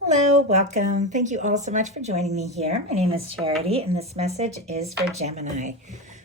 Hello, welcome. Thank you all so much for joining me here. My name is Charity, and this message is for Gemini.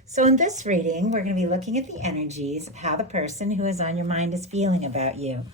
So, in this reading, we're going to be looking at the energies of how the person who is on your mind is feeling about you,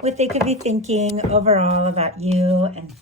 what they could be thinking overall about you and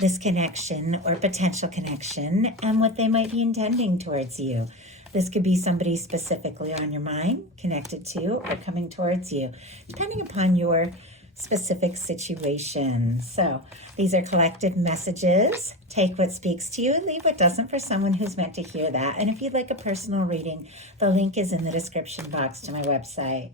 this connection or potential connection, and what they might be intending towards you. This could be somebody specifically on your mind, connected to, or coming towards you, depending upon your specific situation. So these are collective messages. Take what speaks to you and leave what doesn't for someone who's meant to hear that. And if you'd like a personal reading, the link is in the description box to my website.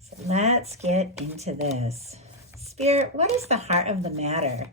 So let's get into this. Spirit, what is the heart of the matter?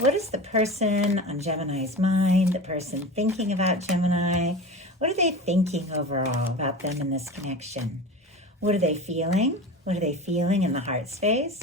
What is the person on Gemini's mind, the person thinking about Gemini? What are they thinking overall about them in this connection? What are they feeling? What are they feeling in the heart space?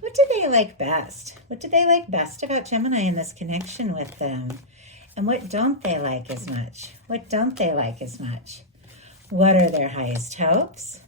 What do they like best? What do they like best about Gemini in this connection with them? And what don't they like as much? What don't they like as much? What are their highest hopes?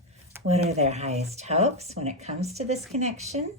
What are their highest hopes when it comes to this connection?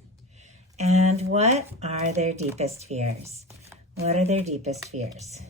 And what are their deepest fears? What are their deepest fears?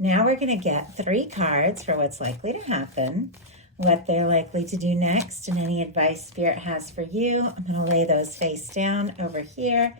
Now we're going to get 3 cards for what's likely to happen, what they're likely to do next, and any advice Spirit has for you. I'm going to lay those face down over here,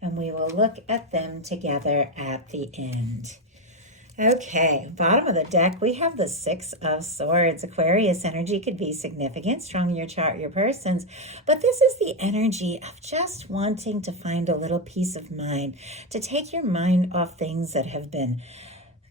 and we will look at them together at the end. Okay, bottom of the deck, we have the 6 of Swords. Aquarius energy could be significant, strong in your chart, your person's, but this is the energy of just wanting to find a little peace of mind, to take your mind off things that have been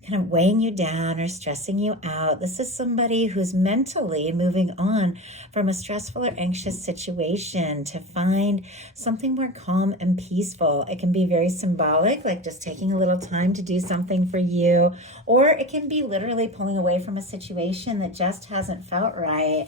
kind of weighing you down or stressing you out. This is somebody who's mentally moving on from a stressful or anxious situation to find something more calm and peaceful. It can be very symbolic, like just taking a little time to do something for you, or it can be literally pulling away from a situation that just hasn't felt right.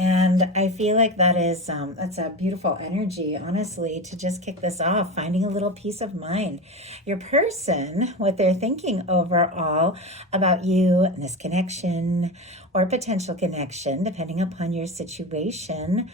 And I feel like that's a beautiful energy, honestly, to just kick this off, finding a little peace of mind. Your person, what they're thinking overall about you and this connection or potential connection, depending upon your situation,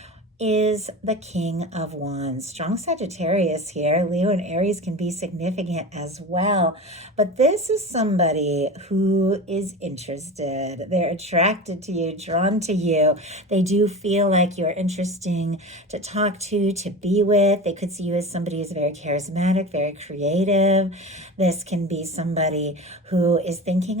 is the King of Wands. Strong Sagittarius here. Leo and Aries can be significant as well. But this is somebody who is interested. They're attracted to you, drawn to you. They do feel like you're interesting to talk to be with. They could see you as somebody who's very charismatic, very creative. This can be somebody who is thinking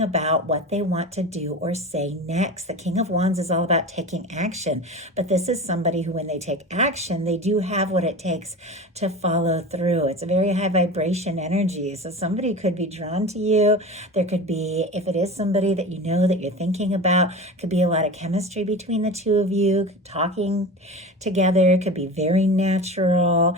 about what they want to do or say next. The King of Wands is all about taking action. But this is somebody who, when they take action, they do have what it takes to follow through. It's a very high vibration energy. So somebody could be drawn to you. There could be, if it is somebody that you know that you're thinking about, could be a lot of chemistry between the two of you. Talking together could be very natural.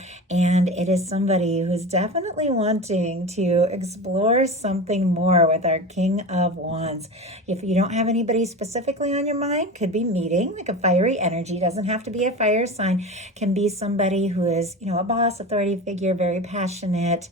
And it is somebody who's definitely wanting to explore something more with our King of Wands. If you don't have anybody specifically on your mind, could be meeting, like a fiery energy. Doesn't have to be a fire sign, can be somebody who is, a boss, authority figure, very passionate.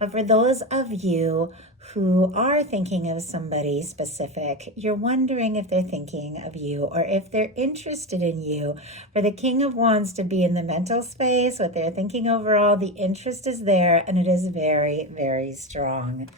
But for those of you who are thinking of somebody specific, you're wondering if they're thinking of you or if they're interested in you. For the King of Wands to be in the mental space, what they're thinking overall, the interest is there, and it is very, very strong.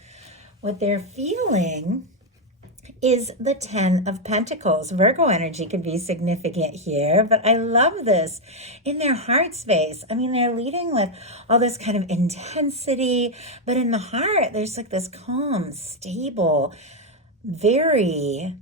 What they're feeling is the 10 of Pentacles. Virgo energy could be significant here, but I love this in their heart space. I mean, they're leading with all this kind of intensity, but in the heart, there's like this calm, stable, very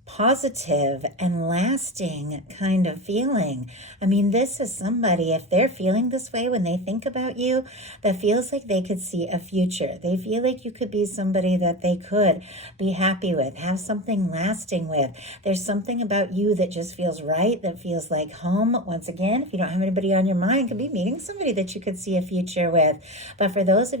positive and lasting kind of feeling. I mean, this is somebody, if they're feeling this way when they think about you, that feels like they could see a future. They feel like you could be somebody that they could be happy with, have something lasting with. There's something about you that just feels right, that feels like home. Once again, if you don't have anybody on your mind, could be meeting somebody that you could see a future with. But for those of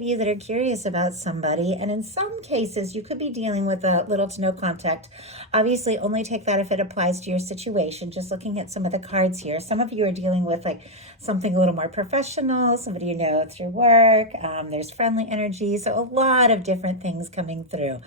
you that are curious about somebody, and in some cases, you could be dealing with a little to no contact. Obviously, only take that if it applies to your situation. Just looking at some of the cards here. Some of you are dealing with like something a little more professional, somebody you know through work. There's friendly energy. So a lot of different things coming through.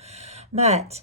But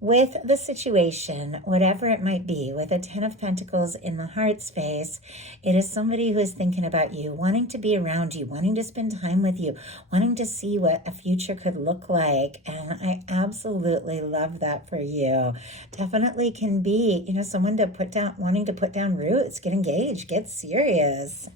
with the situation, whatever it might be, with a 10 of Pentacles in the heart space, it is somebody who is thinking about you, wanting to be around you, wanting to spend time with you, wanting to see what a future could look like. And I absolutely love that for you. Definitely can be, someone to put down, wanting to put down roots, get engaged, get serious.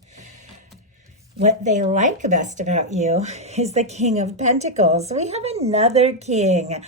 What they like best about you is the King of Pentacles. We have another king.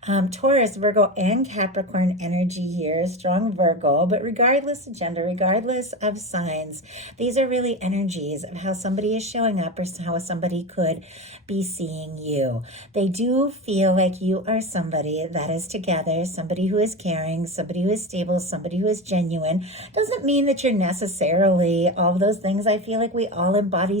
Taurus, Virgo, and Capricorn energy here. Strong Virgo. But regardless of gender, regardless of signs, these are really energies of how somebody is showing up or how somebody could be seeing you. They do feel like you are somebody that is together, somebody who is caring, somebody who is stable, somebody who is genuine. Doesn't mean that you're necessarily all of those things. I feel like we all embody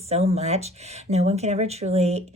so much. No one can ever truly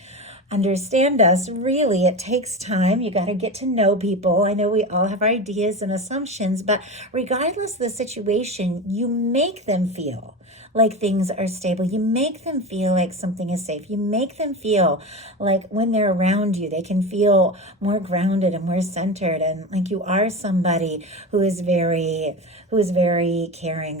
understand us. Really, it takes time. You got to get to know people. I know we all have ideas and assumptions, but regardless of the situation, you make them feel like things are stable. You make them feel like something is safe. You make them feel like when they're around you, they can feel more grounded and more centered, and like you are somebody who is very caring,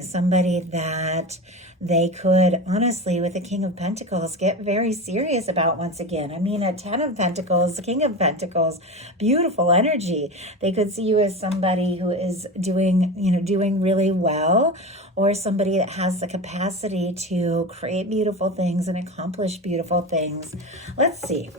somebody that they could, honestly, with the King of Pentacles, get very serious about once again. I mean, a 10 of Pentacles, the King of Pentacles, beautiful energy. They could see you as somebody who is doing really well, or somebody that has the capacity to create beautiful things and accomplish beautiful things. Let's see.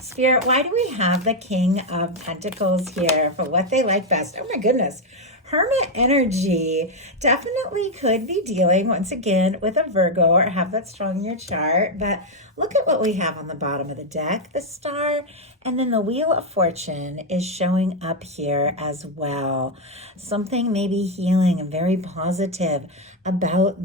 Spirit, why do we have the King of Pentacles here for what they like best? Oh my goodness. Hermit energy definitely could be dealing once again with a Virgo or have that strong in your chart. But look at what we have on the bottom of the deck, the Star, and then the Wheel of Fortune is showing up here as well. Something maybe healing and very positive about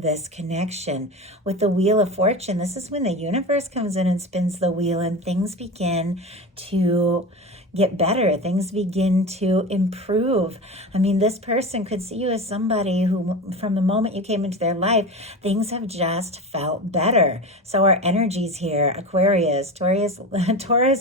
this connection. With the Wheel of Fortune, this is when the universe comes in and spins the wheel and things begin to get better. Things begin to improve. I mean, this person could see you as somebody who, from the moment you came into their life, things have just felt better. So our energies here, Aquarius, Taurus,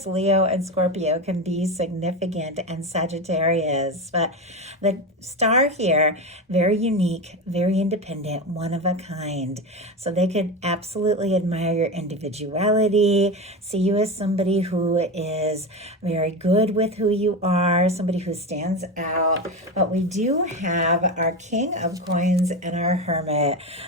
Leo, and Scorpio can be significant, and Sagittarius. But the Star here, very unique, very independent, one of a kind. So they could absolutely admire your individuality, see you as somebody who is very good with who you are, somebody who stands out. But we do have our King of Coins and our Hermit.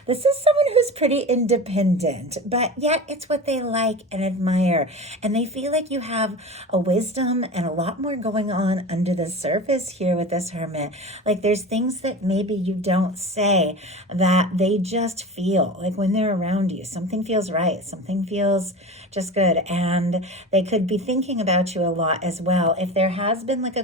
This is someone who's pretty independent, but yet it's what they like and admire. And they feel like you have a wisdom and a lot more going on under the surface here with this Hermit. Like there's things that maybe you don't say that they just feel like when they're around you. Something feels right. Something feels just good. And they could be thinking about you a lot as well. If there has been like a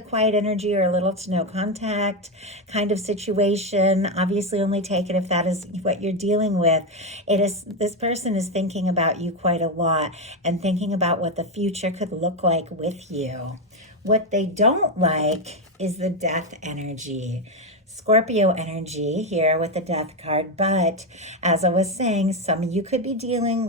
quiet energy or a little to no contact kind of situation, obviously only take it if that is what you're dealing with. This person is thinking about you quite a lot and thinking about what the future could look like with you. What they don't like is the Death energy. Scorpio energy here with the Death card. But as I was saying, some of you could be dealing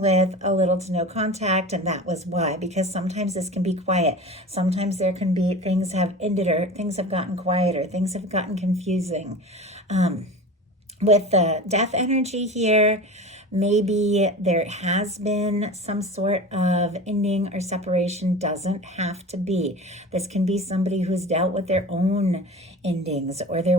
with a little to no contact, and that was why, because sometimes this can be quiet. Sometimes there can be things have ended or things have gotten quieter, things have gotten confusing. With the Death energy here, maybe there has been some sort of ending or separation. Doesn't have to be. This can be somebody who's dealt with their own endings, or they're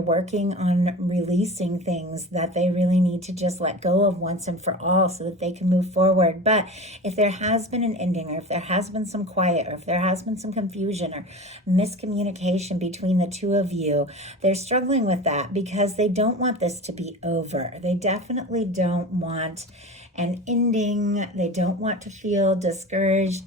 working on releasing things that they really need to just let go of once and for all so that they can move forward. But if there has been an ending, or if there has been some quiet, or if there has been some confusion or miscommunication between the two of you, they're struggling with that because they don't want this to be over. They definitely don't want an ending. They don't want to feel discouraged,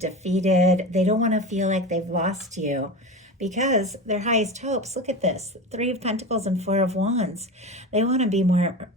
defeated. They don't want to feel like they've lost you, because their highest hopes, look at this, 3 of Pentacles and 4 of Wands. They want to be more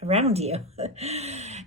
around you.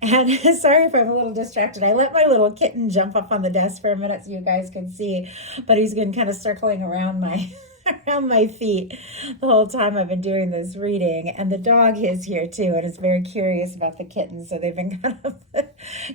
And sorry if I'm a little distracted. I let my little kitten jump up on the desk for a minute so you guys could see, but he's been kind of circling around my feet the whole time I've been doing this reading. And the dog is here too and is very curious about the kitten, so they've been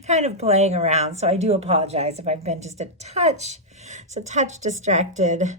kind of playing around. So I do apologize if I've been just a touch distracted.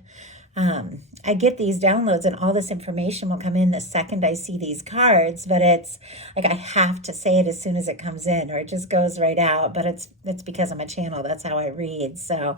I get these downloads and all this information will come in the second I see these cards, but it's like I have to say it as soon as it comes in, or it just goes right out. But it's because I'm a channel. That's how I read. So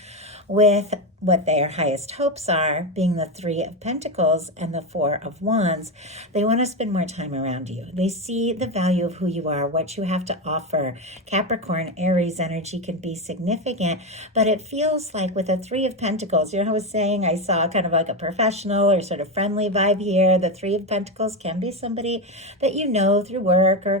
with what their highest hopes are, being the Three of Pentacles and the Four of Wands, they want to spend more time around you. They see the value of who you are, what you have to offer. Capricorn, Aries energy can be significant, but it feels like with the Three of Pentacles, you know, I was saying I saw kind of like a professional or sort of friendly vibe here. The Three of Pentacles can be somebody that you know through work or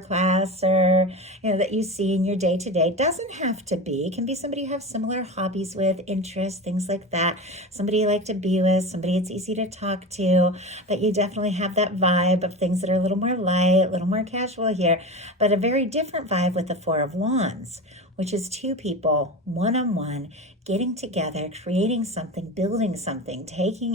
class, or, you know, that you see in your day-to-day. Doesn't have to be. It can be somebody you have similar hobbies with, interests, things like that. Somebody you like to be with, somebody it's easy to talk to, but you definitely have that vibe of things that are a little more light, a little more casual here, but a very different vibe with the Four of Wands, which is two people one-on-one getting together, creating something, building something, taking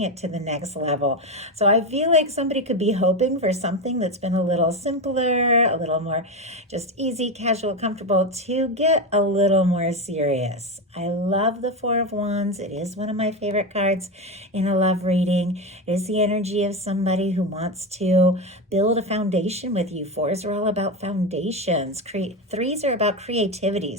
it to the next level. So I feel like somebody could be hoping for something that's been a little simpler, a little more just easy, casual, comfortable, to get a little more serious. I love the Four of Wands. It is one of my favorite cards in a love reading. It is the energy of somebody who wants to build a foundation with you. Fours are all about foundations. Threes are about creativity.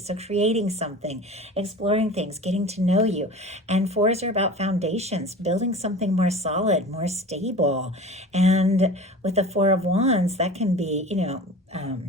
So creating something, exploring things, getting to know you. And fours are about foundations, building something more solid, more stable. And with the Four of Wands, that can be,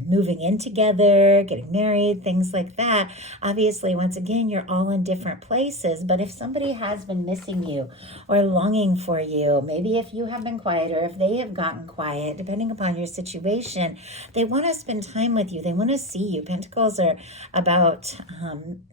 moving in together, getting married, things like that. Obviously, once again, you're all in different places, but if somebody has been missing you or longing for you, maybe if you have been quiet or if they have gotten quiet, depending upon your situation, they want to spend time with you. They want to see you. Pentacles are about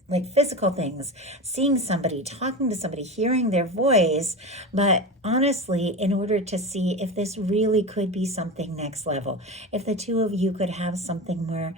like physical things, seeing somebody, talking to somebody, hearing their voice. But honestly, in order to see if this really could be something next level, if the two of you could have something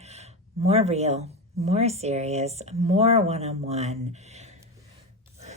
more real, more serious, more one-on-one.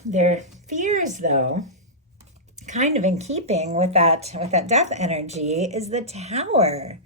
Their fears, though, kind of in keeping with that death energy, is the Tower.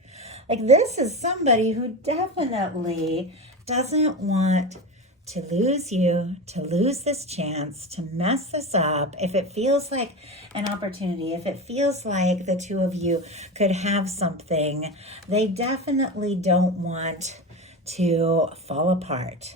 Like, this is somebody who definitely doesn't want to lose you, to lose this chance, to mess this up. If it feels like an opportunity, if it feels like the two of you could have something, they definitely don't want to fall apart.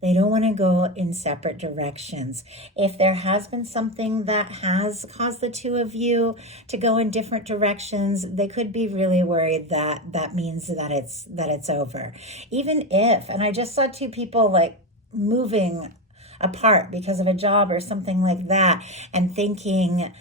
They don't want to go in separate directions. If there has been something that has caused the two of you to go in different directions, they could be really worried that that means that it's over. Even if, and I just saw two people like moving apart because of a job or something like that, and thinking,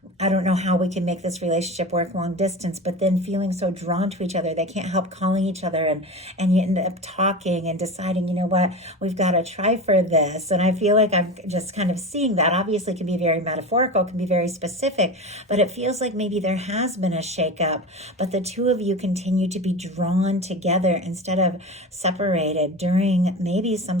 I don't know how we can make this relationship work long distance, but then feeling so drawn to each other, they can't help calling each other, and you end up talking and deciding, you know what, we've got to try for this. And I feel like I'm just kind of seeing that. Obviously, it can be very metaphorical, can be very specific, but it feels like maybe there has been a shakeup, but the two of you continue to be drawn together instead of separated during maybe some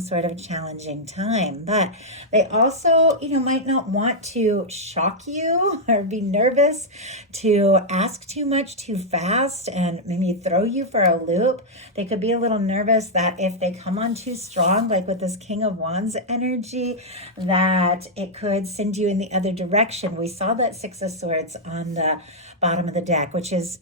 sort of challenging time. But they also, might not want to shock you or be nervous to ask too much too fast and maybe throw you for a loop. They could be a little nervous that if they come on too strong, like with this King of Wands energy, that it could send you in the other direction. We saw that Six of Swords on the bottom of the deck, which is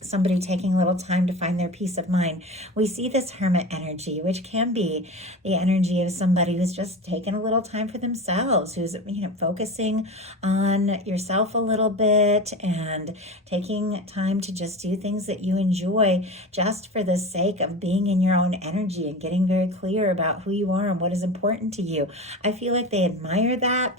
somebody taking a little time to find their peace of mind. We see this Hermit energy, which can be the energy of somebody who's just taking a little time for themselves, who's focusing on yourself a little bit and taking time to just do things that you enjoy just for the sake of being in your own energy and getting very clear about who you are and what is important to you. I feel like they admire that,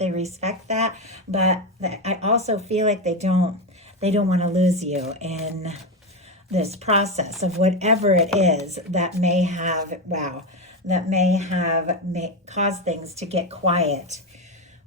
they respect that, but I also feel like they don't want to lose you in this process of whatever it is that may have caused things to get quiet.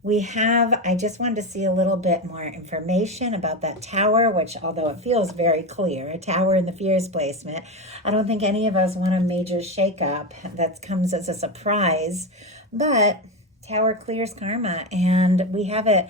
I just wanted to see a little bit more information about that Tower, which, although it feels very clear, a Tower in the fears placement, I don't think any of us want a major shakeup that comes as a surprise, but Tower clears karma, and we have it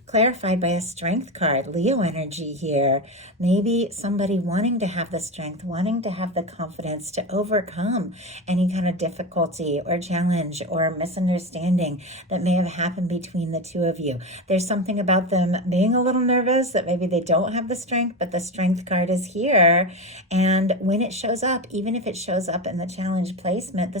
clarified by a strength card, Leo energy here. Maybe somebody wanting to have the strength, wanting to have the confidence to overcome any kind of difficulty or challenge or misunderstanding that may have happened between the two of you. There's something about them being a little nervous that maybe they don't have the strength, but the strength card is here. And when it shows up, even if it shows up in the challenge placement, the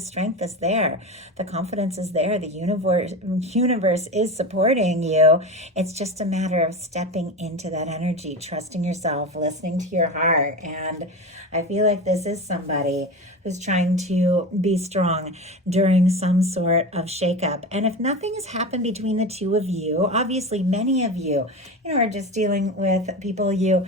strength is there. The confidence is there. The universe is supporting you. It's just a matter of stepping into that energy, trusting yourself, listening to your heart. And I feel like this is somebody who's trying to be strong during some sort of shakeup. And if nothing has happened between the two of you, obviously many of you, are just dealing with people you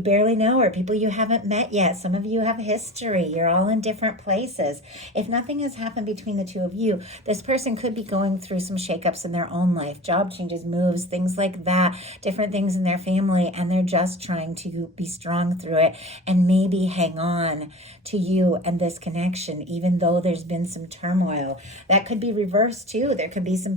barely know or people you haven't met yet. Some of you have history. You're all in different places. If nothing has happened between the two of you, this person could be going through some shakeups in their own life, job changes, moves, things like that, different things in their family, and they're just trying to be strong through it and maybe hang on to you and this connection, even though there's been some turmoil. That could be reversed too. There could be some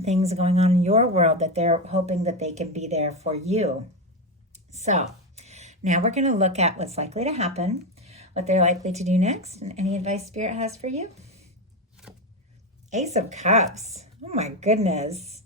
things going on in your world that they're hoping that they can be there for you. So, now we're going to look at what's likely to happen, what they're likely to do next, and any advice Spirit has for you. Ace of Cups. Oh my goodness.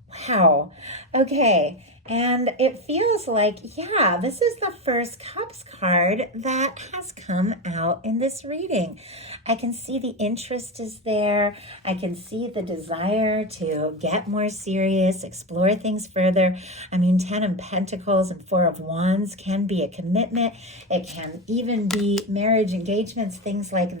Wow. Okay. And it feels like, this is the first Cups card that has come out in this reading. I can see the interest is there. I can see the desire to get more serious, explore things further. I mean, 10 of Pentacles and 4 of Wands can be a commitment. It can even be marriage, engagements, things like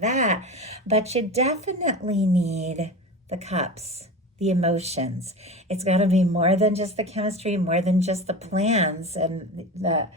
that. But you definitely need the Cups. The emotions. It's got to be more than just the chemistry, more than just the plans and the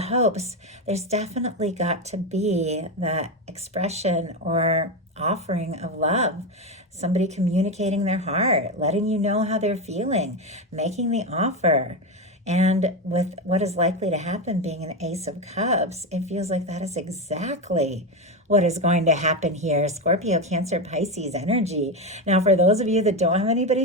hopes. There's definitely got to be that expression or offering of love. Somebody communicating their heart, letting you know how they're feeling, making the offer. And with what is likely to happen being an Ace of Cups, it feels like that is exactly what is going to happen here. Scorpio, Cancer, Pisces energy. Now, for those of you that don't have anybody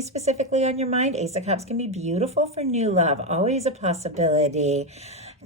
specifically on your mind, Ace of Cups can be beautiful for new love. Always a possibility.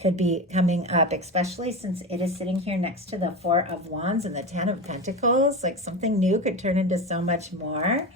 Could be coming up, especially since it is sitting here next to the 4 of Wands and the 10 of Pentacles. Like something new could turn into so much more.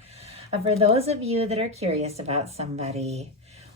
For those of you that are curious about somebody,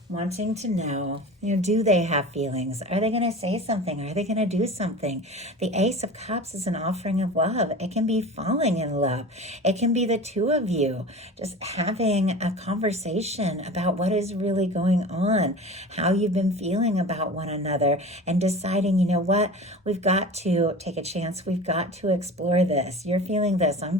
wanting to know, do they have feelings? Are they going to say something? Are they going to do something? The Ace of Cups is an offering of love. It can be falling in love. It can be the two of you just having a conversation about what is really going on, how you've been feeling about one another, and deciding, what, we've got to take a chance. We've got to explore this. You're feeling this. I'm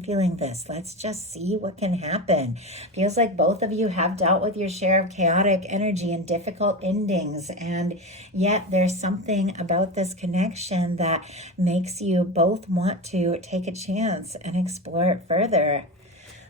feeling this. Let's just see what can happen. Feels like both of you have dealt with your share of chaotic energy and difficult endings, and yet there's something about this connection that makes you both want to take a chance and explore it further.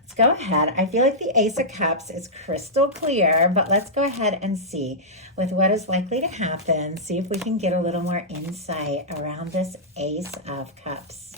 Let's go ahead. I feel like the Ace of Cups is crystal clear, but let's go ahead and see with what is likely to happen. See if we can get a little more insight around this Ace of Cups.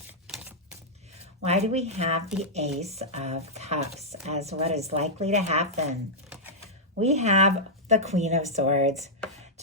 Why do we have the Ace of Cups as what is likely to happen? We have the Queen of Swords.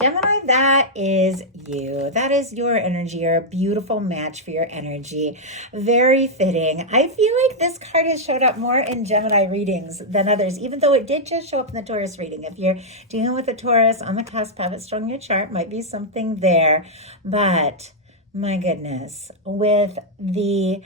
Gemini, that is you. That is your energy. You're a beautiful match for your energy. Very fitting. I feel like this card has showed up more in Gemini readings than others, even though it did just show up in the Taurus reading. If you're dealing with a Taurus on the cusp, have it strong in your chart, might be something there. But my goodness, with the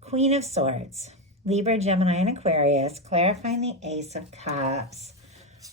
Queen of Swords, Libra, Gemini, and Aquarius, clarifying the Ace of Cups,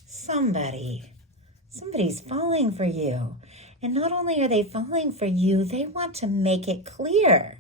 somebody's falling for you. And not only are they falling for you, they want to make it clear.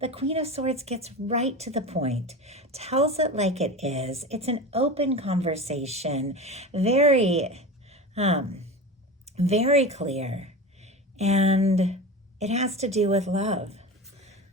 The Queen of Swords gets right to the point, tells it like it is. It's an open conversation, very clear. And it has to do with love.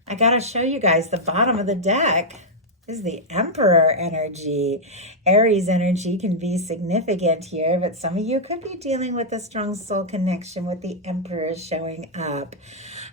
I got to show you guys the bottom of the deck. This is the Emperor energy. Aries energy can be significant here, but some of you could be dealing with a strong soul connection with the Emperor showing up.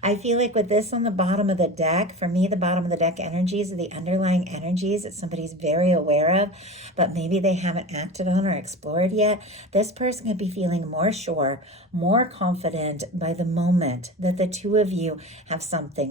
I feel like with this on the bottom of the deck, for me, the bottom of the deck energies are the underlying energies that somebody's very aware of, but maybe they haven't acted on or explored yet. This person could be feeling more sure, more confident by the moment that the two of you have something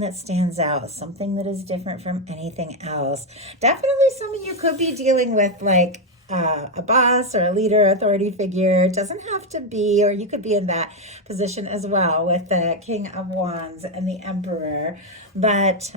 that stands out, something that is different from anything else. Definitely some of you could be dealing with like a boss or a leader, authority figure. It doesn't have to be, or you could be in that position as well with the King of Wands and the Emperor. But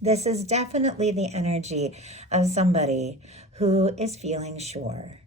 this is definitely the energy of somebody who is feeling sure.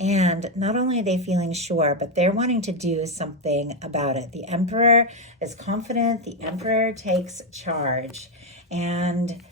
And not only are they feeling sure, but they're wanting to do something about it. The Emperor is confident. The Emperor takes charge and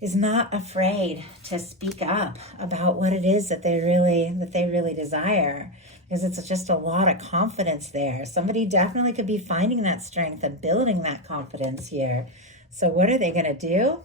is not afraid to speak up about what it is that they really desire, because it's just a lot of confidence there. Somebody definitely could be finding that strength and building that confidence here. So what are they going to do?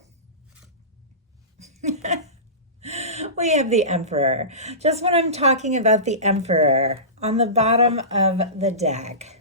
We have the Emperor. Just when I'm talking about the Emperor, on the bottom of the deck,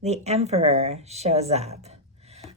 the Emperor shows up.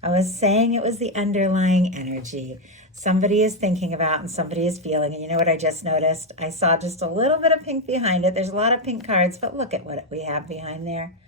I was saying it was the underlying energy. Somebody is thinking about and somebody is feeling. And you know what I just noticed? I saw just a little bit of pink behind it. There's a lot of pink cards, but look at what we have behind there.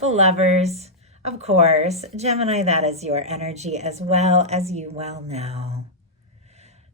The Lovers, of course. Gemini, that is your energy as well, as you well know.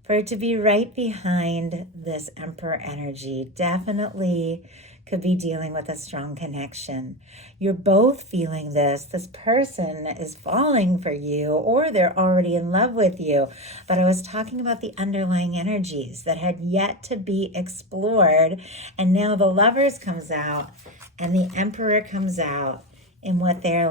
For it to be right behind this Emperor energy definitely could be dealing with a strong connection. You're both feeling this. This person is falling for you, or they're already in love with you. But I was talking about the underlying energies that had yet to be explored. And now the Lovers comes out and the Emperor comes out in what they're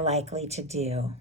likely to do.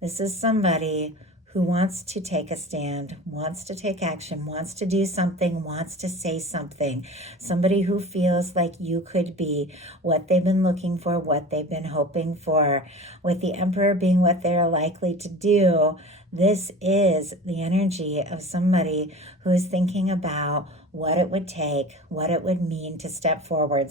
This is somebody who wants to take a stand, wants to take action, wants to do something, wants to say something. Somebody who feels like you could be what they've been looking for, what they've been hoping for. With the Emperor being what they're likely to do, this is the energy of somebody who is thinking about what it would take, what it would mean to step forward.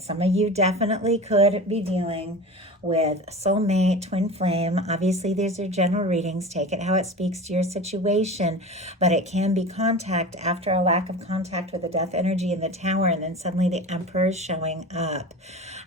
Some of you definitely could be dealing with soulmate, twin flame. Obviously, these are general readings. Take it how it speaks to your situation, but it can be contact after a lack of contact with the death energy in the Tower, and then suddenly the Emperor is showing up.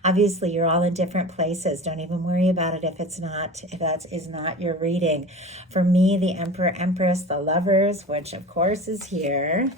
Obviously, you're all in different places. Don't even worry about it if that is not your reading. For me, the Emperor, Empress, the Lovers, which of course is here,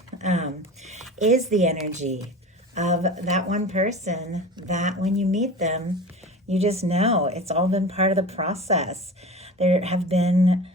is the energy of that one person that when you meet them, you just know it's all been part of the process. There have been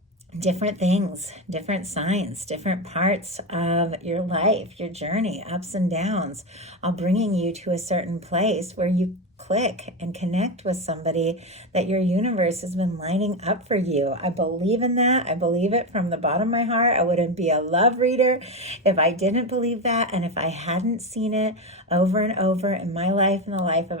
different things, different signs, different parts of your life, your journey, ups and downs, all bringing you to a certain place where you click and connect with somebody that your universe has been lining up for you. I believe in that. I believe it from the bottom of my heart. I wouldn't be a love reader if I didn't believe that, and if I hadn't seen it over and over in my life and the life of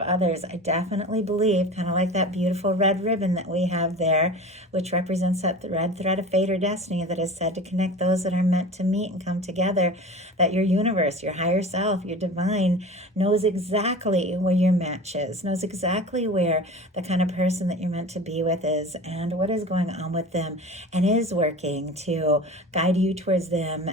others. I definitely believe, kind of like that beautiful red ribbon that we have there, which represents that red thread of fate or destiny that is said to connect those that are meant to meet and come together, that your universe, your higher self, your divine knows exactly where your match is, knows exactly where the kind of person that you're meant to be with is and what is going on with them, and is working to guide you towards them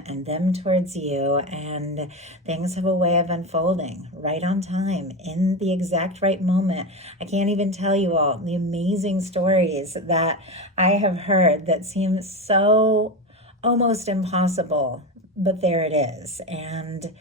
and them towards you. And things have a way of unfolding right on time, in the exact right moment. I can't even tell you all the amazing stories that I have heard that seem so almost impossible, but there it is. And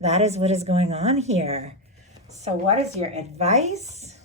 that is what is going on here. So what is your advice?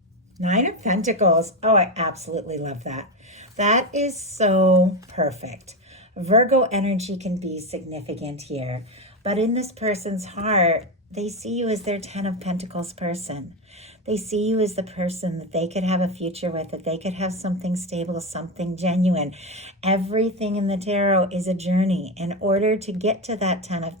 Nine of Pentacles. Oh, I absolutely love that. That is so perfect. Virgo energy can be significant here, but in this person's heart, they see you as their 10 of Pentacles person. They see you as the person that they could have a future with, that they could have something stable, something genuine. Everything in the tarot is a journey. In order to get to that 10 of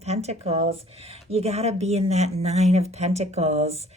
Pentacles, you got to be in that 9 of Pentacles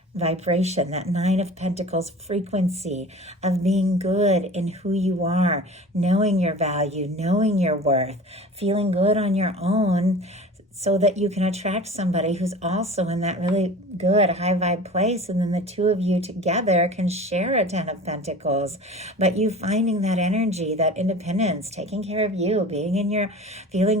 vibration, that Nine of Pentacles frequency of being good in who you are, knowing your value, knowing your worth, feeling good on your own, so that you can attract somebody who's also in that really good high vibe place. And then the two of you together can share a Ten of Pentacles. But you finding that energy, that independence, taking care of you, being in your, feeling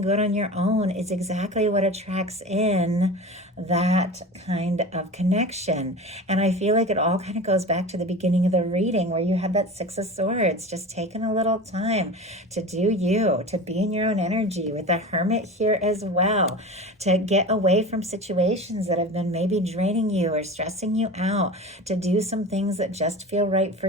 good on your own is exactly what attracts in that kind of connection. And I feel like it all kind of goes back to the beginning of the reading where you had that Six of Swords, just taking a little time to do you, to be in your own energy, with the Hermit here as well, to get away from situations that have been maybe draining you or stressing you out, to do some things that just feel right for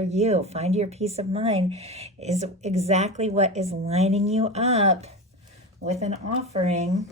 you. Find your peace of mind is exactly what is lining you up with an offering,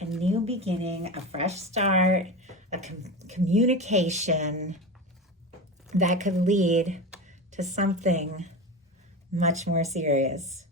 a new beginning, a fresh start, a communication that could lead to something much more serious.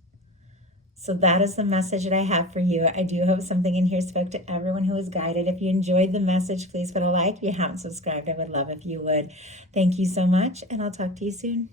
So that is the message that I have for you. I do hope something in here spoke to everyone who was guided. If you enjoyed the message, please put a like. If you haven't subscribed, I would love if you would. Thank you so much, and I'll talk to you soon.